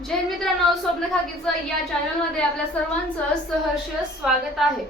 जय मित्रांनो, स्वप्न खाकीचं या चॅनलमध्ये आपल्या सर्वांचं सहर्ष स्वागत आहे।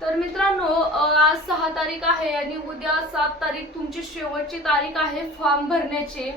तर मित्रांनो, आज 6 तारीख आहे आणि उद्या 7 तारीख तुमची शेवटची तारीख आहे फॉर्म भरण्याची।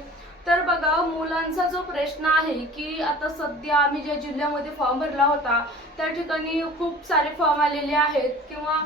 तर बघा, मुलांचा जो प्रश्न आहे की आता सध्या आम्ही ज्या जिल्ह्यामध्ये फॉर्म भरला होता त्या ठिकाणी खूप सारे फॉर्म आलेले आहेत किंवा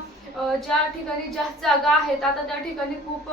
ज्या ठिकाणी जास्त जागा आहेत आता त्या ठिकाणी खूप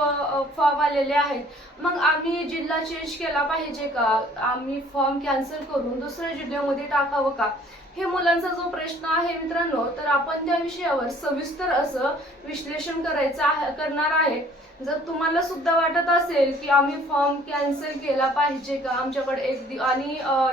फॉर्म आलेले आहेत। मग आम्ही जिल्हा चेंज केला पाहिजे का, आम्ही फॉर्म कॅन्सल करून दुसऱ्या जिल्ह्यामध्ये टाकावं का, हे मुलांचा जो प्रश्न आहे मित्रांनो, तर आपण त्या विषयावर सविस्तर असं विश्लेषण करणार आहे। जर तुम्हाला सुद्धा वाटत असेल की आम्ही फॉर्म कॅन्सल केला पाहिजे का, आमच्याकडे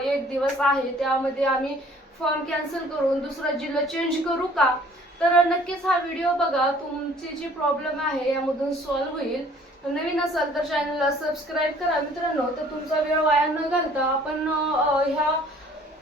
एक दिवस आहे त्यामध्ये आम्ही फॉर्म कॅन्सल करून दुसरा जिल्हा चेंज करू का, तर नक्कीच हा व्हिडिओ बघा, तुमची जी प्रॉब्लेम आहे यामधून सॉल्व्ह होईल। नवीन असाल तर चॅनलला सबस्क्राईब करा मित्रांनो। तर तुमचा वेळ वाया न घालता आपण ह्या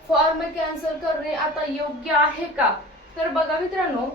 फॉर्म कॅन्सल करणे आता योग्य आहे का, तर बघा मित्रांनो,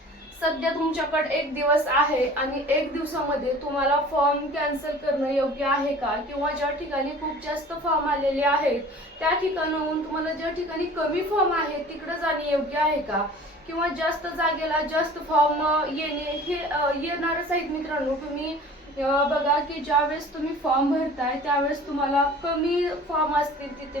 सध्या तुमच्याकडे एक दिवस आहे आणि एक दिवसामध्ये तुम्हाला फॉर्म कॅन्सल करणं योग्य आहे का, किंवा ज्या ठिकाणी खूप जास्त फॉर्म आलेले आहेत त्या ठिकाणाहून तुम्हाला ज्या ठिकाणी कमी फॉर्म आहे तिकडे जाणे योग्य आहे का, किंवा जास्त जागेला जास्त फॉर्म येणे हे येणारच आहेत मित्रांनो। तुम्ही बघा की ज्यावेळेस तुम्ही फॉर्म भरताय त्यावेळेस तुम्हाला कमी फॉर्म असतील तिथे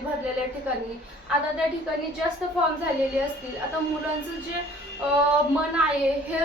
भरलेल्या ठिकाणी, आता त्या ठिकाणी जास्त फॉर्म झालेले असतील। आता मुलांचं जे मन आहे हे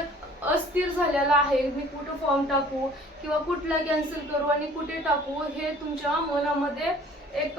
अस्थिर झालेलं आहे, मी कुठं फॉर्म टाकू किंवा कुठला कॅन्सल करू आणि कुठे टाकू, हे तुमच्या मनामध्ये एक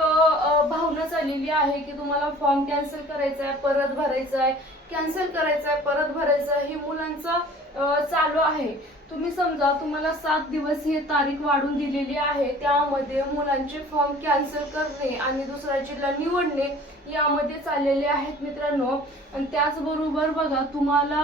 भावना चाललेली आहे की तुम्हाला फॉर्म कॅन्सल करायचा आहे, परत भरायचा आहे, कॅन्सल करायचा आहे, परत भरायचा आहे, हे मुलांचं चालू आहे। तुम्ही समजा तुम्हाला 7 दिवस ही तारीख वाढून दिलेली आहे, त्यामध्ये मुलांचे फॉर्म कॅन्सल करणे आणि दुसरा जिल्हा निवडणे यामध्ये चाललेले आहेत मित्रांनो। आणि त्याचबरोबर बघा, तुम्हाला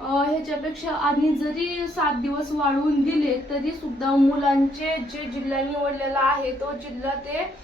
ह्याच्यापेक्षा आणि जरी 7 दिवस वाढवून दिले तरी सुद्धा मुलांचे जे जिल्हा निवडलेला आहे तो जिल्हा ते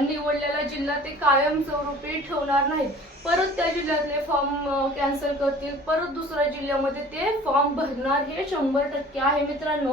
निवडलेला जिल्हा ते कायमस्वरूपी ठेवणार नाहीत, परत त्या जिल्ह्यातले फॉर्म कॅन्सल करतील, परत दुसऱ्या जिल्ह्यामध्ये ते फॉर्म भरणार, हे 100% आहे मित्रांनो।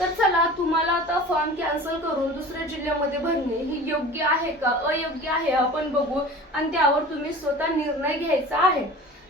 तर चला, तुम्हाला आता फॉर्म कॅन्सल करून दुसऱ्या जिल्ह्यामध्ये भरणे ही योग्य आहे का अयोग्य आहे आपण बघू आणि त्यावर तुम्ही स्वतः निर्णय घ्यायचा आहे।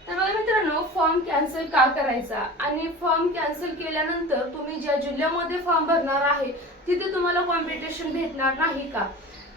तर बघा मित्रांनो, फॉर्म कॅन्सल का करायचा आणि फॉर्म कॅन्सल केल्यानंतर तुम्ही ज्या जिल्ह्यामध्ये फॉर्म भरणार आहे तिथे तुम्हाला कॉम्पिटिशन भेटणार नाही का,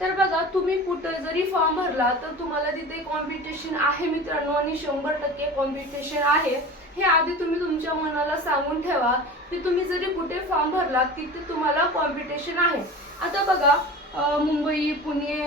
तर बघा, तुम्ही कुठे जरी फॉर्म भरला तर तुम्हाला तिथे कॉम्पिटिशन आहे मित्रांनो आणि 100% कॉम्पिटिशन आहे, हे आधी तुम्ही तुमच्या मनाला सांगून ठेवा की तुम्ही जरी कुठे फॉर्म भरला तिथे तुम्हाला कॉम्पिटिशन आहे। आता बघा, मुंबई, पुणे,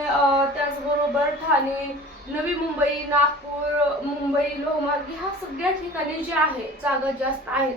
त्याचबरोबर ठाणे, नवी मुंबई, नागपूर, मुंबई, लोहमार्ग ह्या सगळ्या ठिकाणी जे आहे जागा जास्त आहेत,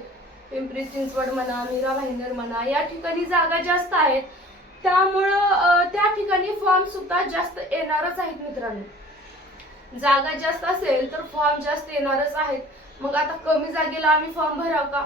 पिंपरी चिंचवड म्हणा, मीरा भाईंदर म्हणा, या ठिकाणी जागा जास्त आहेत, त्यामुळं त्या ठिकाणी फॉर्म सुद्धा जास्त येणारच आहेत मित्रांनो। जागा जास्त असेल तर फॉर्म जास्त येणारच आहेत। मग आता कमी जागेला आम्ही फॉर्म भराव का,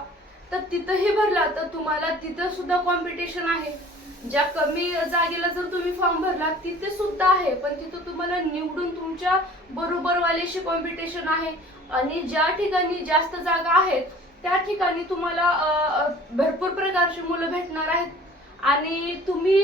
तर तिथंही भरला तर तुम्हाला तिथं सुद्धा कॉम्पिटिशन आहे। ज्या कमी जागेला जर तुम्ही फॉर्म भरला तिथे सुद्धा आहे, पण तिथं तुम्हाला निवडून तुमच्या बरोबरवाल्याशी कॉम्पिटिशन आहे। आणि ज्या ठिकाणी जास्त जागा आहेत त्या ठिकाणी तुम्हाला भरपूर प्रकारची मुलं भेटणार आहेत आणि तुम्ही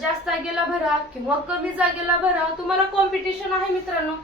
जास्त जागेला भरा किंवा कमी जागेला भरा, तुम्हाला कॉम्पिटिशन आहे मित्रांनो।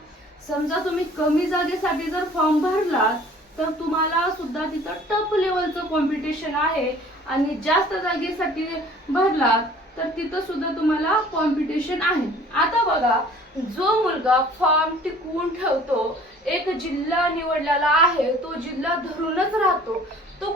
समजा तुम्ही कमी जागेसाठी जर फॉर्म भरला तर तुम्हाला सुद्धा तिथं टॉप लेवलचं कॉम्पिटिशन आहे आणि जास्त जागेसाठी भरला तर तिथं सुद्धा तुम्हाला कॉम्पिटिशन आहे। आता बघा, जो मुलगा फॉर्म टिकवून ठेवतो, एक जिल्हा निवडलेला आहे, तो जिल्हा धरूनच राहतो, तो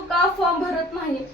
का फॉर्म भरत नाही,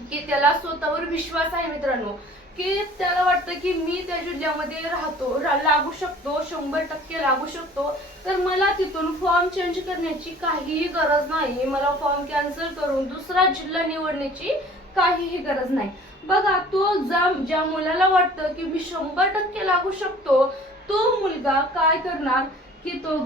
की त्याला स्वतःवर विश्वास आहे मित्रांनो, की त्याला वाटतं की मी त्या जिल्ह्यामध्ये राहतो, लागू शकतो, 100% लागू शकतो, तर मला तिथून फॉर्म चेंज करण्याची काहीही गरज नाही, मला फॉर्म कॅन्सल करून दुसरा जिल्हा निवडण्याची काहीही गरज नाही। बघा, तो ज्या मुलाला वाटतं की मी 100% लागू शकतो, तो मुलगा काय करणार की तो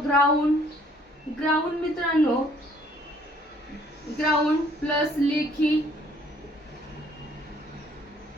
ग्राउंड मित्रांनो, ग्राउंड प्लस लेखी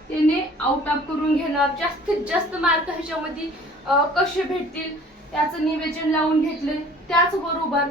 त्याने आउट ऑफ करून घेणार, जास्तीत जास्त मार्क ह्याच्यामध्ये कसे भेटतील याचं नियोजन लावून घेतले। त्याचबरोबर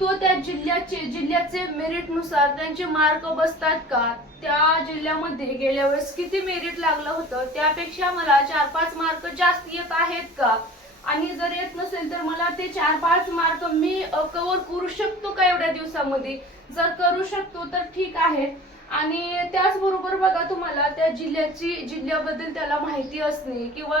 तो त्या जिल्ह्याचे मेरिट नुसार त्यांचे मार्क बसतात का त्या जिल्ह्यामध्ये गेल्या वेळेस किती मेरिट लागलं होतं त्यापेक्षा मला 4-5 मार्क जास्त येत आहेत का, आणि जर येत नसेल तर मला ते 4-5 मार्क मी कव्हर करू शकतो का एवढ्या दिवसामध्ये. जर करू शकतो तर ठीक आहे. आणि त्याचबरोबर बघा, तुम्हाला त्या जिल्ह्याबद्दल त्याला माहिती असणे किंवा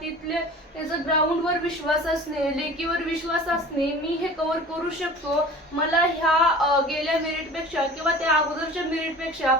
तिथले त्याचं ग्राउंडवर विश्वास असणे, लेकीवर विश्वास असणे, मी हे कव्हर करू शकतो. मला ह्या गेल्या मेरिटपेक्षा किंवा त्या अगोदरच्या मेरिटपेक्षा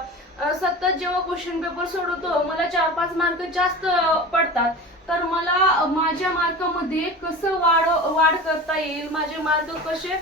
सतत जेव्हा क्वेश्चन पेपर सोडवतो मला 4-5 मार्क जास्त पडतात, तर मला माझ्या मार्कामध्ये कसं वाढ करता येईल, माझे मार्क कसे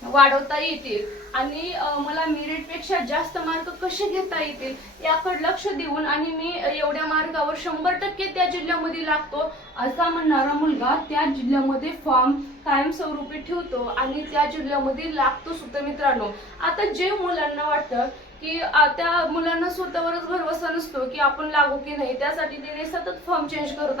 वाढवता येतील आणि मला मेरिटपेक्षा जास्त मार्क कसे घेता येतील याकडे लक्ष देऊन आणि मी एवढ्या मार्कावर 100% त्या जिल्ह्यामध्ये लागतो असा म्हणणारा मुलगा त्या जिल्ह्यामध्ये फॉर्म कायमस्वरूपी ठेवतो आणि त्या जिल्ह्यामध्ये लागतो सुद्धा मित्रांनो. आता जे मुलांना वाटतं की त्या मुलांना स्वतःवरच भरवसा नसतो की आपण लागू की नाही, त्यासाठी ते सतत फॉर्म चेंज करत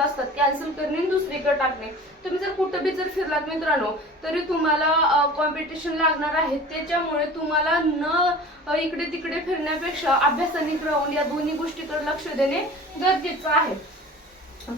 असतात, कॅन्सल करणे दुसरीकडे टाकणे. तुम्ही जर कुठं बी जर फिरलात मित्रांनो तरी तुम्हाला कॉम्पिटिशन लागणार आहे. त्याच्यामुळे तुम्हाला न इकडे तिकडे फिरण्यापेक्षा अभ्यासाने ग्राउंड या दोन्ही गोष्टीकडे लक्ष देणे गरजेचं आहे.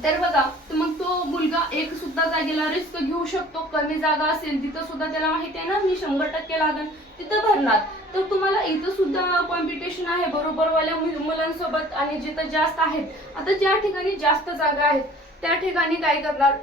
तर बघा, मग तो मुलगा एक सुद्धा जागेला रिस्क घेऊ शकतो. कमी जागा असेल तिथं सुद्धा त्याला माहिती आहे ना मी 100% लागेल तिथं भरणार. तर तुम्हाला इथं सुद्धा कॉम्पिटिशन आहे बरोबरवाल्या मुलांसोबत आणि जिथं जास्त आहेत. आता ज्या ठिकाणी जास्त जागा आहेत त्या ठिकाणी काय करणार,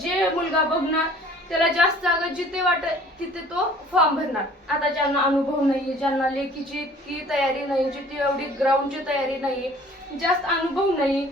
जे मुलगा बघणार त्याला जास्त जागा जिथे वाटत तिथे तो फॉर्म भरणार. आता ज्यांना अनुभव नाही, ज्यांना लेखीची इतकी तयारी नाही, जिथे एवढी ग्राउंडची तयारी नाही, जास्त अनुभव नाही,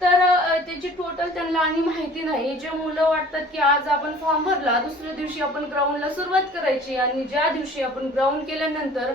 तर त्याची टोटल त्यांना आणि माहिती नाही. जे मुलं वाटतात की आज आपण फॉर्म भरला दुसऱ्या दिवशी आपण ग्राउंडला सुरुवात करायची आणि ज्या दिवशी आपण ग्राउंड केल्यानंतर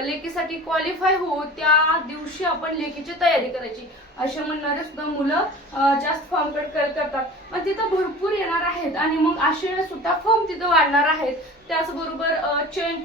लेखीसाठी क्वालिफाय होऊ त्या दिवशी आपण लेखीची तयारी करायची, असे म्हणणारे सुद्धा मुलं जास्त फॉर्म करतात. पण तिथं भरपूर येणार आहेत आणि मग असे सुद्धा फॉर्म तिथं वाढणार आहेत. त्याचबरोबर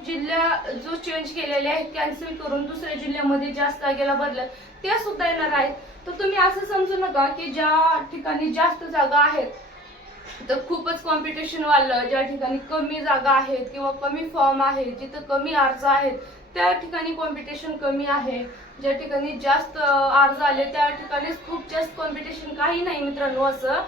जिल्हा जो चेंज केलेले आहेत कॅन्सल करून दुसऱ्या जिल्ह्यामध्ये जास्त जागेला बदलत ते सुद्धा येणार आहेत. तर तुम्ही असं समजू नका की ज्या ठिकाणी जास्त जागा आहेत तर खूपच कॉम्पिटिशन वाढलं, ज्या ठिकाणी कमी जागा आहेत किंवा कमी फॉर्म आहे, जिथं कमी अर्ज आहेत त्या ठिकाणी कॉम्पिटिशन कमी आहे. ज्या ठिकाणी जास्त अर्ज आले त्या ठिकाणी खूप जास्त कॉम्पिटिशन काही नाही मित्रांनो. असं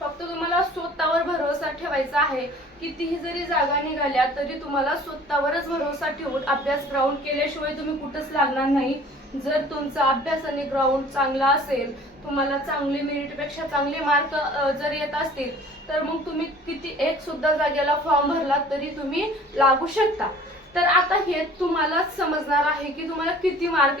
फक्त तुम्हाला स्वतःवर भरोसा ठेवायचा आहे. कितीही जरी जागा निघाल्या तरी तुम्हाला स्वतःवरच भरोसा ठेवून अभ्यास ग्राउंड केल्याशिवाय तुम्ही कुठंच लागणार नाही. जर तुमचा अभ्यास आणि ग्राउंड चांगला असेल, तुम्हाला चांगले मेरिटपेक्षा चांगले मार्क जर येत असतील तर मग तुम्ही किती एक सुद्धा जागेला फॉर्म भरला तरी तुम्ही लागू शकता. तर आता हे तुम्हाला समजणार आहे की तुम्हाला किती मार्क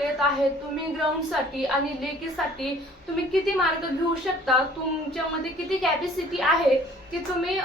येत आहेत, तुम्ही ग्राउंडसाठी आणि लेखीसाठी तुम्ही किती मार्क घेऊ शकता, तुमच्यामध्ये किती कॅपॅसिटी आहे की तुम्ही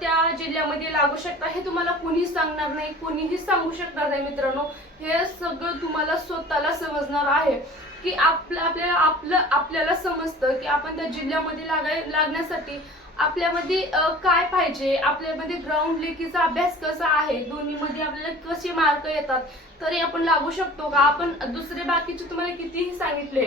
त्या जिल्ह्यामध्ये लागू शकता. हे तुम्हाला कोणीही सांगणार नाही, कोणीही सांगू शकणार नाही मित्रांनो. हे सगळं तुम्हाला स्वतःला समजणार आहे की आपल्याला समजतं की आपण त्या जिल्ह्यामध्ये लागण्यासाठी आपल्यामध्ये काय पाहिजे, आपल्यामध्ये ग्राउंड लेखीचा अभ्यास कसा आहे, दोन्हीमध्ये आपल्याला कसे मार्क येतात तरी आपण लागू शकतो का. आपण दुसरे बाकीचे तुम्हाला कितीही सांगितले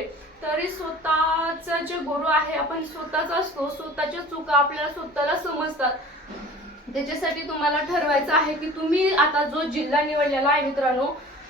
तरी स्वतःचा जे गुरु आहे आपण स्वतःच असतो. स्वतःच्या चुका आपल्याला स्वतःला समजतात. त्याच्यासाठी तुम्हाला ठरवायचं आहे की तुम्ही आता जो जिल्हा निवडलेला आहे मित्रांनो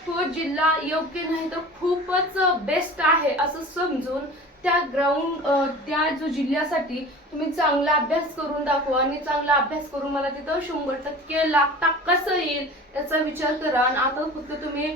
तो जिल्हा योग्य नाही तर खूपच बेस्ट आहे असं समजून त्या जो जिल्ह्यासाठी तुम्ही चांगला अभ्यास करून दाखवा आणि चांगला अभ्यास करून मला तिथं 100% लागता कसं येईल याचा विचार करा. आणि आता फक्त तुम्ही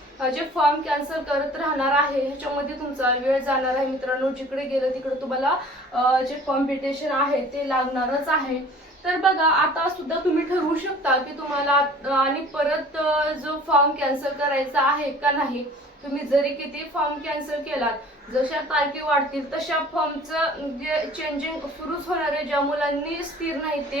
जे फॉर्म कॅन्सल करत राहणार आहे ह्याच्यामध्ये तुमचा वेळ जाणार आहे मित्रांनो. जिकडे गेलं तिकडे तुम्हाला जे कॉम्पिटिशन आहे ते लागणारच आहे. तर बघा, आता सुद्धा तुम्ही ठरवू शकता की तुम्हाला आणि परत जो फॉर्म कॅन्सल करायचा आहे का नाही. तुम्ही जरी किती फॉर्म कॅन्सल केलात, जशा तारखे वाढतील तशा फॉर्मचं जे चेंजिंग सुरूच होणार आहे. ज्या मुलांनी स्थिर नाही ते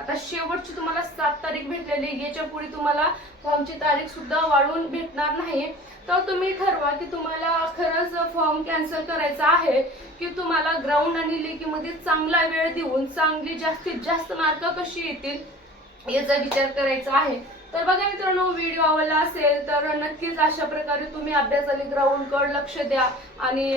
आता शेवटची तुम्हाला 7 तारीख भेटलेली, याच्या पुढे तुम्हाला फॉर्मची तारीख सुद्धा वाढवून भेटणार नाही. तर तुम्ही ठरवा की तुम्हाला खरंच फॉर्म कॅन्सल करायचा आहे की तुम्हाला ग्राउंड आणि लेखीमध्ये चांगला वेळ देऊन चांगली जास्तीत जास्त मार्क कशी येतील याचा विचार करायचा आहे. तर बघा मित्रांनो, व्हिडिओ आवडला असेल तर नक्कीच अशा प्रकारे तुम्ही अभ्यास आणि ग्राउंडकडे लक्ष द्या आणि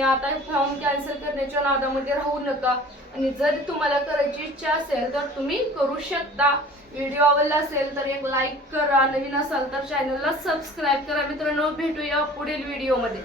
आता फॉर्म कॅन्सल करण्याच्या नादामध्ये राहू नका. आणि जर तुम्हाला करायची इच्छा असेल तर तुम्ही करू शकता. व्हिडिओ आवडला असेल तर एक लाईक करा, नवीन असाल तर चॅनलला सबस्क्राईब करा. मित्रांनो, भेटूया पुढील व्हिडिओमध्ये.